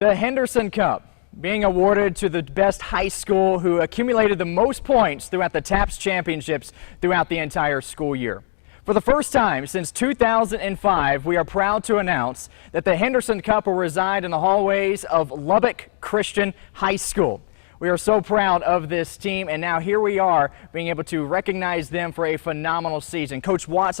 The Henderson Cup being awarded to the best high school who accumulated the most points throughout the TAPPS championships throughout the entire school year. For the first time since 2005, we are proud to announce that the Henderson Cup will reside in the hallways of Lubbock Christian High School. We are so proud of this team, and now here we are being able to recognize them for a phenomenal season. Coach Watts,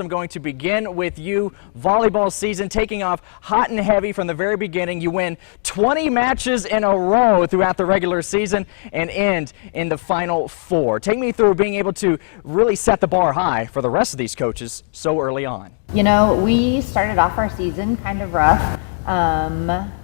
I'm going to begin with you. Volleyball season taking off hot and heavy from the very beginning. You win 20 matches in a row throughout the regular season and end in the Final Four. Take me through being able to really set the bar high for the rest of these coaches so early on. You know, we started off our season kind of rough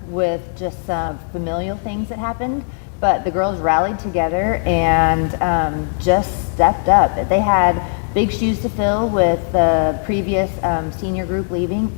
with just some familial things that happened. But the girls rallied together and just stepped up. They had big shoes to fill with the previous senior group leaving,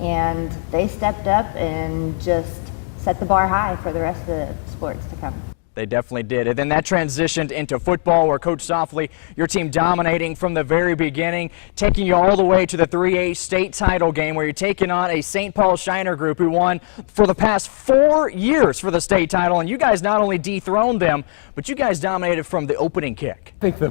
and they stepped up and just set the bar high for the rest of the sports to come. They definitely did. And then that transitioned into football, where Coach Softly, your team dominating from the very beginning, taking you all the way to the 3A state title game, where you're taking on a St. Paul Shiner group who won for the past 4 years for the state title. And you guys not only dethroned them, but you guys dominated from the opening kick. I think the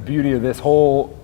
beauty of this whole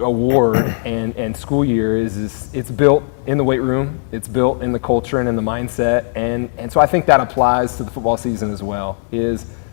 award and school year is it's built in the weight room, it's built in the culture and in the mindset. And so I think that applies to the football season as well.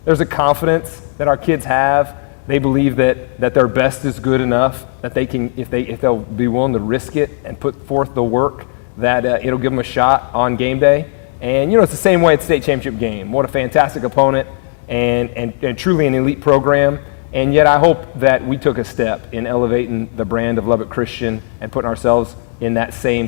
There's a confidence that our kids have. They believe that their best is good enough, that they can, if they'll be willing to risk it and put forth the work, that it'll give them a shot on game day. And you know, it's the same way at the state championship game. What a fantastic opponent and truly an elite program. And yet I hope that we took a step in elevating the brand of Lubbock Christian and putting ourselves in that same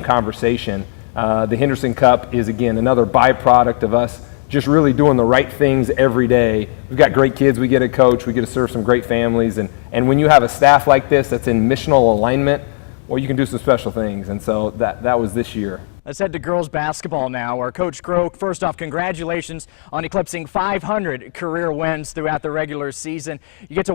conversation. The Henderson Cup is, again, another byproduct of us just really doing the right things every day. We've got great kids, we get to coach, we get to serve some great families, and when you have a staff like this that's in missional alignment, well, you can do some special things, and so that was this year. Let's head to girls basketball now, where Coach Crow, first off, congratulations on eclipsing 500 career wins throughout the regular season. You get to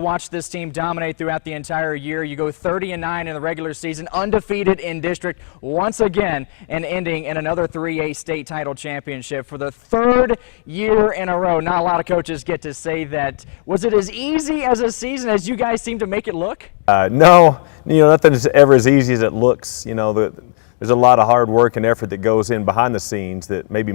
watch this team dominate throughout the entire year. You go 30-9 in the regular season, undefeated in district once again, and ending in another 3A state title championship for the 3rd year in a row. Not a lot of coaches get to say that. Was it as easy as a season as you guys seem to make it look? No, you know, nothing is ever as easy as it looks. You know, there's a lot of hard work and effort that goes in behind the scenes that maybe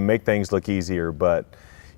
make things look easier. But,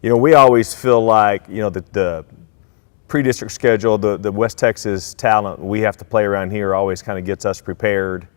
you know, we always feel like, you know, the pre-district schedule, the West Texas talent we have to play around here always kind of gets us prepared.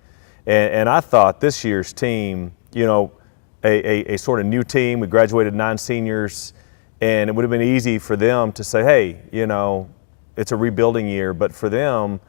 And I thought this year's team, you know, a sort of new team, we graduated 9 seniors, and it would have been easy for them to say, hey, you know, it's a rebuilding year. But for them,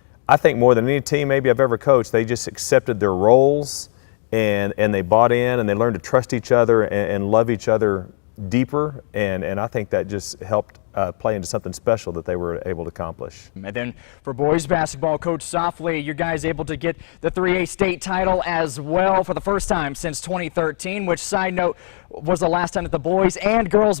I think more than any team maybe I've ever coached, they just accepted their roles and they bought in and they learned to trust each other and love each other deeper, and I think that just helped play into something special that they were able to accomplish. And then for boys basketball, Coach Softly, you guys able to get the 3A state title as well for the first time since 2013, which, side note, was the last time that the boys and girls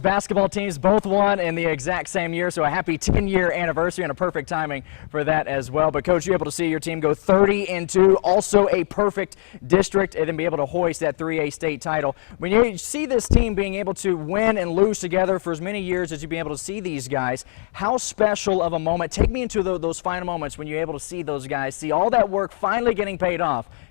basketball teams both won in the exact same year. So a happy 10-year anniversary and a perfect timing for that as well. But Coach, you're able to see your team go 30-2, also a perfect district, and then be able to hoist that 3A state title. When you see this team being able to win and lose together for as many years as you've been able to see these guys, how special of a moment? Take me into those final moments when you're able to see those guys, see all that work finally getting paid off,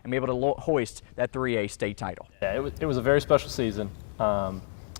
and be able to hoist that 3A state title. Yeah, it was a very special season.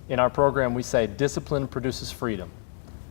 In our program, we say discipline produces freedom.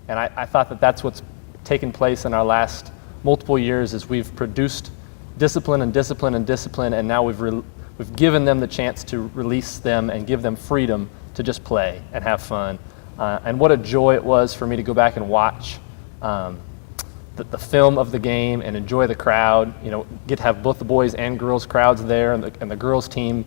And I thought that that's what's taken place in our last multiple years, is we've produced discipline and discipline and discipline, and now we've given them the chance to release them and give them freedom to just play and have fun. And what a joy it was for me to go back and watch the film of the game and enjoy the crowd. You know, get to have both the boys and girls crowds there, and the girls team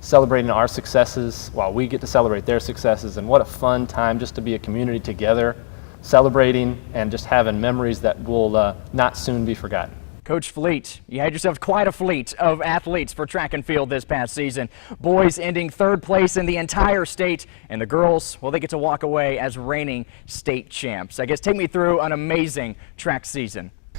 celebrating our successes while we get to celebrate their successes. And what a fun time just to be a community together, celebrating and just having memories that will not soon be forgotten. Coach Fleet, you had yourself quite a fleet of athletes for track and field this past season. Boys ending 3rd place in the entire state, and the girls, well, they get to walk away as reigning state champs. I guess take me through an amazing track season.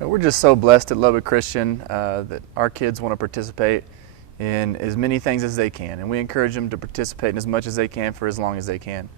We're just so blessed at Lubbock Christian that our kids want to participate in as many things as they can, and we encourage them to participate in as much as they can for as long as they can.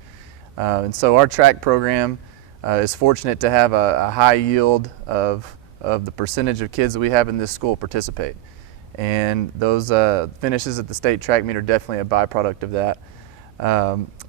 And so our track program is fortunate to have a high yield of the percentage of kids that we have in this school participate. And those finishes at the state track meet are definitely a byproduct of that.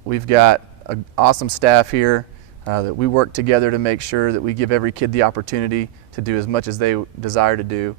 We've got an awesome staff here that we work together to make sure that we give every kid the opportunity to do as much as they desire to do.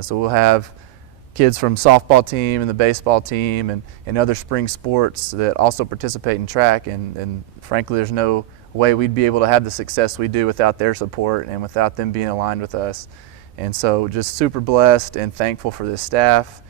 So we'll have kids from softball team and the baseball team and other spring sports that also participate in track, and frankly there's no way we'd be able to have the success we do without their support and without them being aligned with us. And so just super blessed and thankful for this staff,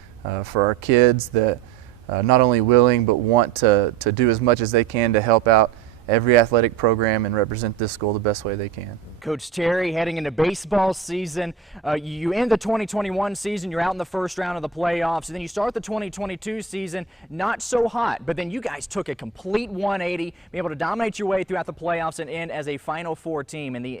for our kids that not only willing but want to do as much as they can to help out every athletic program and represent this school the best way they can. Coach Terry, heading into baseball season, you end the 2021 season, you're out in the first round of the playoffs, and then you start the 2022 season not so hot, but then you guys took a complete 180, be able to dominate your way throughout the playoffs and end as a Final Four team in the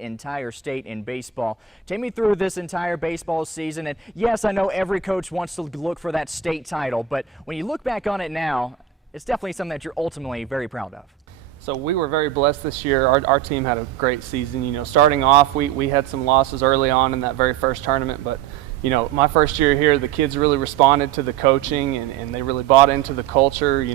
entire state in baseball. Take me through this entire baseball season, and yes, I know every coach wants to look for that state title, but when you look back on it now, it's definitely something that you're ultimately very proud of. So we were very blessed this year. Our team had a great season. You know, starting off, we had some losses early on in that very first tournament, but you know, my first year here, the kids really responded to the coaching and they really bought into the culture, you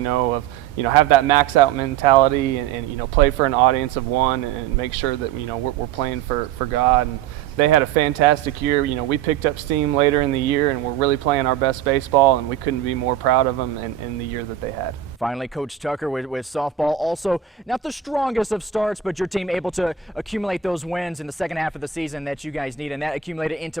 know, of, you know, have that max out mentality and you know, play for an audience of one and make sure that, you know, we're playing for God. And they had a fantastic year. You know, we picked up steam later in the year and we're really playing our best baseball, and we couldn't be more proud of them in the year that they had. Finally, Coach Tucker with softball, also not the strongest of starts, but your team able to accumulate those wins in the second half of the season that you guys need, and that accumulated into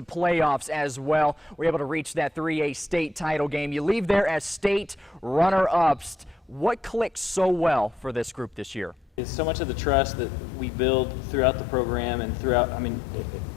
playoffs as well. We're able to reach that 3A state title game. You leave there as state runner-ups. What clicked so well for this group this year? It's so much of the trust that we build throughout the program and throughout, I mean,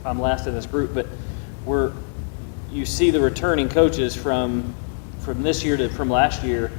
I'm last in this group, but you see the returning coaches from this year to from last year,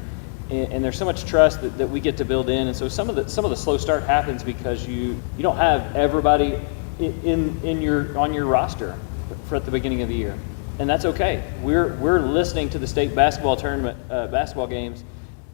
and there's so much trust that we get to build in. And so some of the slow start happens because you don't have everybody on your roster for at the beginning of the year, and that's okay. We're listening to the state basketball tournament, basketball games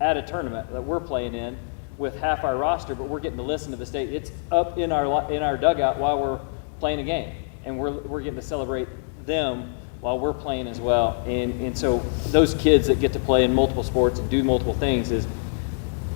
at a tournament that we're playing in with half our roster, but we're getting to listen to the state. It's up in our dugout while we're playing a game, and we're getting to celebrate them while we're playing as well. And so those kids that get to play in multiple sports and do multiple things, is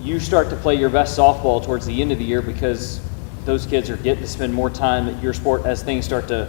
you start to play your best softball towards the end of the year because those kids are getting to spend more time at your sport as things start to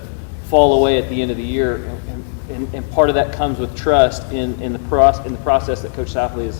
fall away at the end of the year. And part of that comes with trust in the process that Coach Sopley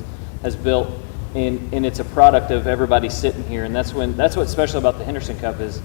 has built. And it's a product of everybody sitting here, and that's what's special about the Henderson Cup is,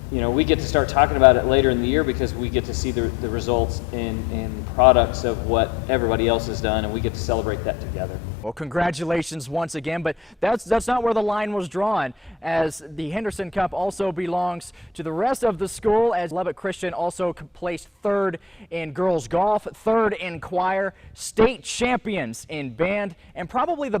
you know, we get to start talking about it later in the year because we get to see the results and products of what everybody else has done, and we get to celebrate that together. Well, congratulations once again, but that's not where the line was drawn, as the Henderson Cup also belongs to the rest of the school, as Lubbock Christian also placed third in girls golf, third in choir, state champions in band, and probably the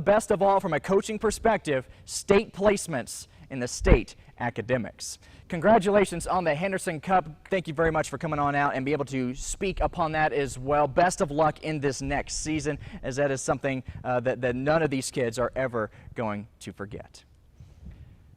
best of all from a coaching perspective, state placements in the state academics. Congratulations on the Henderson Cup. Thank you very much for coming on out and be able to speak upon that as well. Best of luck in this next season, as that is something that none of these kids are ever going to forget.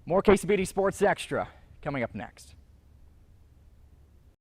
More KCBD Sports Extra coming up next.